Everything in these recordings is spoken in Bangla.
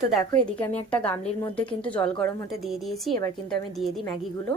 তো দেখো এদিকে আমি একটা গামলির মধ্যে কিন্তু জল গরম হতে দিয়ে দিয়েছি। এবার কিন্তু আমি দিয়ে দিই ম্যাগিগুলো।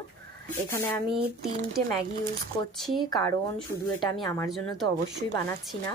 এখানে আমি 3টে ম্যাগি ইউজ করছি, কারণ শুধু এটা আমি আমার জন্য তো অবশ্যই বানাচ্ছি না,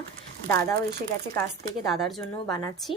দাদাও এসে গেছে কাছ থেকে, দাদার জন্যও বানাচ্ছি।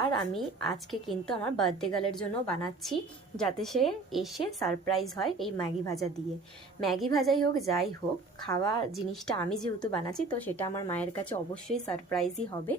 আর আমি আজকে কিন্তু আমার বার্থডে গার্লের জন্যও বানাচ্ছি, যাতে সে এসে সারপ্রাইজ হয় এই ম্যাগি ভাজা দিয়ে। ম্যাগি ভাজাই হোক যাই হোক, খাওয়া জিনিসটা আমি যেহেতু বানাচ্ছি, তো সেটা আমার মায়ের কাছে অবশ্যই সারপ্রাইজই হবে।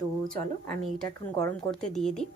তো চলো আমি এটা এখন গরম করতে দিয়ে দিই।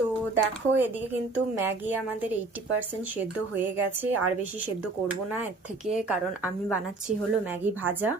তো দেখো এদিকে কিন্তু ম্যাগি আমাদের 80% সেদ্ধ হয়ে গেছে, আর বেশি সেদ্ধ করব না এর থেকে, কারণ আমি বানাচ্ছি হলো ম্যাগি ভাজা,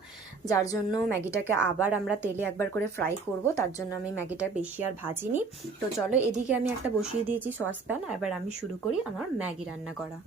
যার জন্য ম্যাগিটাকে আবার আমরা তেলে একবার করে ফ্রাই করব, তার জন্য আমি ম্যাগিটা বেশি আর ভাজিনি। তো চলো এদিকে আমি একটা বসিয়ে দিয়েছি সসপ্যান, এবার আমি শুরু করি আমার ম্যাগি রান্না করা।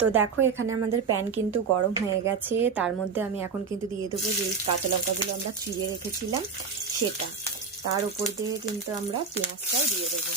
তো দেখো এখানে আমাদের প্যান কিন্তু গরম হয়ে গেছে, তার মধ্যে আমি এখন কিন্তু দিয়ে দেবো যে কাঁচা লঙ্কাগুলো আমরা চিড়ে রেখেছিলাম সেটা, তার উপর দিয়ে কিন্তু আমরা পেঁয়াজটাও দিয়ে দেবো।